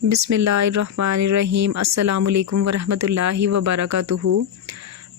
बिस्मिल्लाहिर्रहमानिर्रहीम। अस्सलाम वालेकुम वरहमतुल्लाहि वबरकातुहू।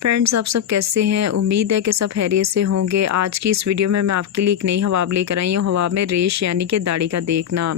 फ्रेंड्स, आप सब कैसे हैं? उम्मीद है कि सब खैरियत से होंगे। आज की इस वीडियो में मैं आपके लिए एक नई हवाब लेकर आई हूँ। हवाब में रेश यानी कि दाढ़ी का देखना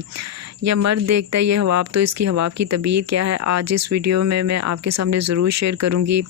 या मर्द देखता है ये हवाब, तो इसकी हवाब की तबीर क्या है, आज इस वीडियो में मैं आपके सामने ज़रूर शेयर करूँगी।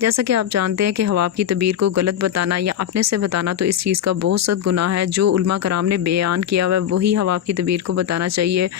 जैसा कि आप जानते हैं कि हवाब की तबीर को गलत बताना या अपने से बताना तो इस चीज़ का बहुत सख्त गुनाह है। जो उलमा कराम ने बयान किया हुआ है वही हवाब की तबीर को बताना चाहिए,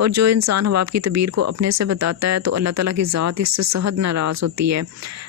और जो इंसान हवाब की तबीर को अपने से बताता है तो अल्लाह ताला की ज़ात इससे सख्त नाराज़ होती है।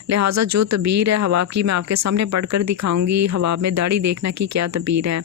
लिहाजा जो तबीर है हवाब की मैं आपके सामने पढ़कर दिखाऊंगी। हवाब में दाढ़ी देखना की क्या तबीर है।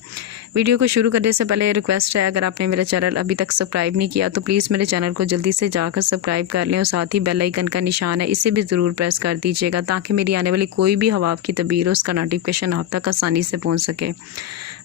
वीडियो को शुरू करने से पहले रिक्वेस्ट है, अगर आपने मेरा चैनल अभी तक सब्सक्राइब नहीं किया तो प्लीज़ मेरे चैनल को जल्दी से जाकर सब्सक्राइब कर लें, और साथ ही बेल आइकन का निशान है इसे भी ज़रूर प्रेस कर दीजिएगा ताकि मेरी आने वाली कोई भी हवाब की तबीर हो उसका नोटिफिकेशन आप तक आसानी से पहुँच सके।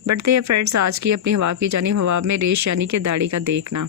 बढ़ते हैं फ्रेंड्स आज की अपनी हवाब की जानिब। हवाब में रेश यानी कि दाढ़ी का देखना।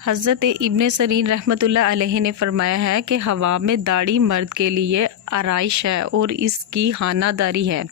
हज़रत इब्न सरीन रहमतुल्लाह अलैहि ने फरमाया है कि हवाब में दाढ़ी मर्द के लिए आराइश है और इसकी खानादारी है।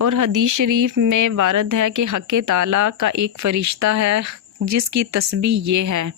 और हदीस शरीफ में वारद है कि हक़ ताला का एक फ़रिश्ता है जिसकी तस्बीह ये है,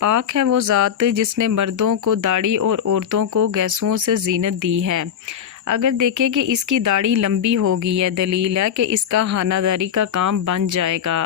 पाक है वो ज़ात जिसने मर्दों को दाढ़ी और औरतों को गैसुओं से जीनत दी है। अगर देखें कि इसकी दाढ़ी लंबी होगी है, दलील है कि इसका खानादारी का काम बन जाएगा।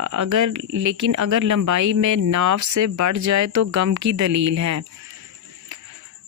लेकिन अगर लंबाई में नाव से बढ़ जाए तो गम की दलील है।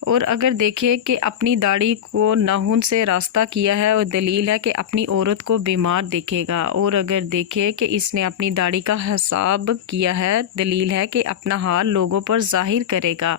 और अगर देखें कि अपनी दाढ़ी को नाखून से रास्ता किया है और दलील है कि अपनी औरत को बीमार देखेगा। और अगर देखें कि इसने अपनी दाढ़ी का हिसाब किया है, दलील है कि अपना हाल लोगों पर जाहिर करेगा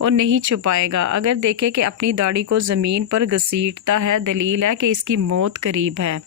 और नहीं छुपाएगा। अगर देखें कि अपनी दाढ़ी को ज़मीन पर घसीटता है, दलील है कि इसकी मौत करीब है।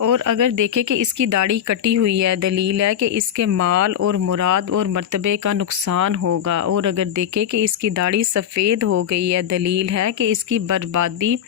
और अगर देखें कि इसकी दाढ़ी कटी हुई है, दलील है कि इसके माल और मुराद और मर्तबे का नुकसान होगा। और अगर देखें कि इसकी दाढ़ी सफ़ेद हो गई है, दलील है कि इसकी बर्बादी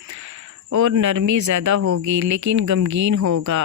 और नरमी ज़्यादा होगी लेकिन गमगीन होगा।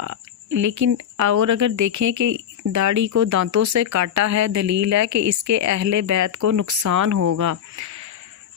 और अगर देखें कि दाढ़ी को दांतों से काटा है, दलील है कि इसके अहले बैत को नुकसान होगा।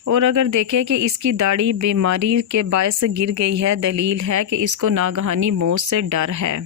और अगर देखें कि इसकी दाढ़ी बीमारी के बायस गिर गई है, दलील है कि इसको नागहानी मौत से डर है।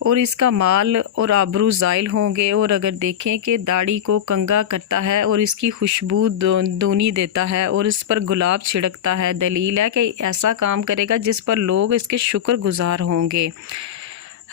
और इसका माल और आबरू ज़ाइल होंगे। और अगर देखें कि दाढ़ी को कंगा करता है और इसकी खुशबू दूनी देता है और इस पर गुलाब छिड़कता है, दलील है कि ऐसा काम करेगा जिस पर लोग इसके शुक्रगुजार होंगे।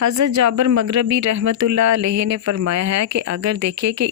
हज़रत जाबर मगरबी रहमतुल्लाह अलैहि ने फरमाया है कि अगर देखें कि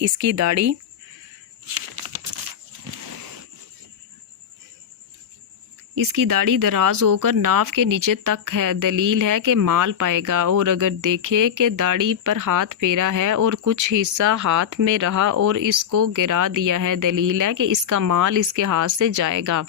इसकी दाढ़ी दराज होकर नाव के नीचे तक है, दलील है कि माल पाएगा। और अगर देखे कि दाढ़ी पर हाथ फेरा है और कुछ हिस्सा हाथ में रहा और इसको गिरा दिया है, दलील है कि इसका माल इसके हाथ से जाएगा।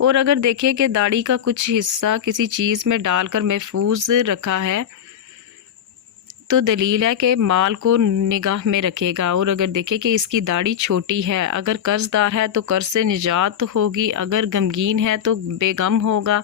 और अगर देखे कि दाढ़ी का कुछ हिस्सा किसी चीज़ में डालकर महफूज रखा है, तो दलील है कि माल को निगाह में रखेगा। और अगर देखे कि इसकी दाढ़ी छोटी है, अगर कर्जदार है तो कर्ज से निजात होगी, अगर गमगीन है तो बेगम होगा।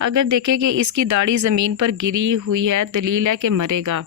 अगर देखे कि इसकी दाढ़ी ज़मीन पर गिरी हुई है, दलील है कि मरेगा।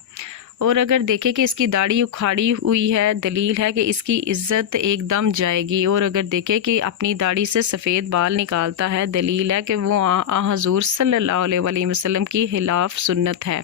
और अगर देखे कि इसकी दाढ़ी उखाड़ी हुई है, दलील है कि इसकी इज़्ज़त एकदम जाएगी। और अगर देखे कि अपनी दाढ़ी से सफ़ेद बाल निकालता है, दलील है कि वो हज़ूर सल्लल्लाहु अलैहि वसल्लम की खिलाफ सुन्नत है।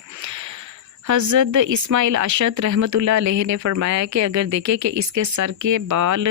हज़रत इस्माइल अशद रहमतुल्लाह अलैहि ने फरमाया कि अगर देखे कि इसके सर के बाल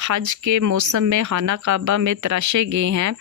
हज के मौसम में खाना काबा में तराशे गए हैं,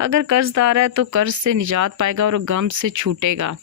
अगर कर्जदार है तो कर्ज से निजात पाएगा और गम से छूटेगा।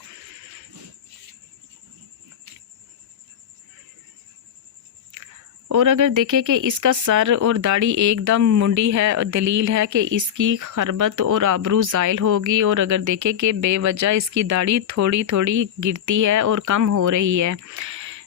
और अगर देखें कि इसका सर और दाढ़ी एकदम मुंडी है, दलील है कि इसकी खरबत और आबरू ज़ाइल होगी। और अगर देखें कि बेवजह इसकी दाढ़ी थोड़ी थोड़ी गिरती है और कम हो रही है,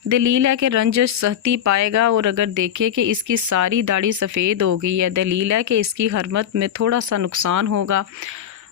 दलील है कि रंज सहती पाएगा। और अगर देखें कि इसकी सारी दाढ़ी सफ़ेद हो गई है, दलील है कि इसकी हरमत में थोड़ा सा नुकसान होगा।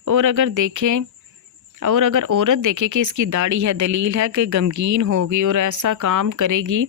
और अगर औरत देखे कि इसकी दाढ़ी है, दलील है कि गमगीन होगी और ऐसा काम करेगी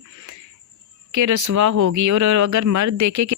कि रसवा होगी। और अगर मर्द देखे कि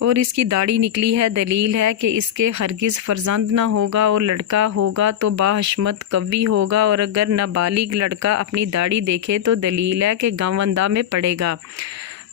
और इसकी दाढ़ी निकली है, दलील है कि इसके हरगिज़ फर्जंद ना होगा, और लड़का होगा तो बाहशमत कवी होगा। और अगर नाबालिग लड़का अपनी दाढ़ी देखे तो दलील है कि गमवंदा में पड़ेगा।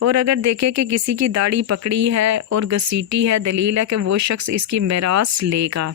اور اگر دیکھے کہ کسی کی داڑھی پکڑی ہے اور گھسیٹی ہے، دلیل ہے کہ وہ شخص اس کی میراث لے گا۔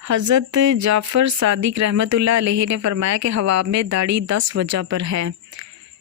حضرت جعفر صادق رحمۃ اللہ علیہ نے فرمایا کہ حواب میں داڑھی 10 وجہ پر ہے۔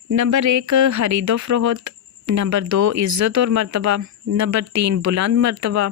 نمبر 1 خرید و فروخت، نمبر 2 عزت اور مرتبہ، نمبر 3 بلند مرتبہ،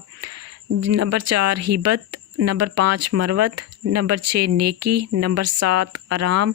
نمبر 4 ہبت، نمبر 5 مروت، نمبر 6 نیکی، نمبر 7 آرام،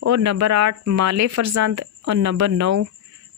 اور نمبر 8 مال فرزند، اور نمبر 9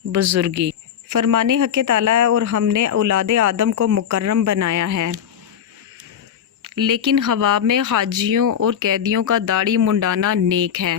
بزرگی۔ فرمان حق تعالیٰ ہے اور ہم نے اولاد آدم کو مکرم بنایا ہے، لیکن حواب میں حاجیوں اور قیدیوں کا داڑھی منڈانا نیک ہے۔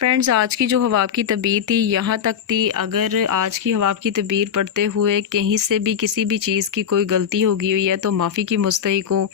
فرینڈز، آج کی جو حواب کی تعبیر تھی یہاں تک تھی۔ اگر آج کی حواب کی تعبیر پڑھتے ہوئے کہیں سے بھی کسی بھی چیز کی کوئی غلطی ہوئی ہے تو معافی کی مستحق ہوں۔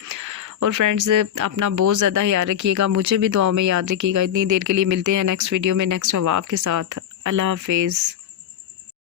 اور فرینڈز، اپنا بہت زیادہ خیال رکھیے گا، مجھے بھی دعاؤں میں یاد رکھیے گا۔ اتنی دیر کے لیے ملتے ہیں نیکسٹ ویڈیو میں نیکسٹ حواب کے ساتھ۔ اللہ حافظ۔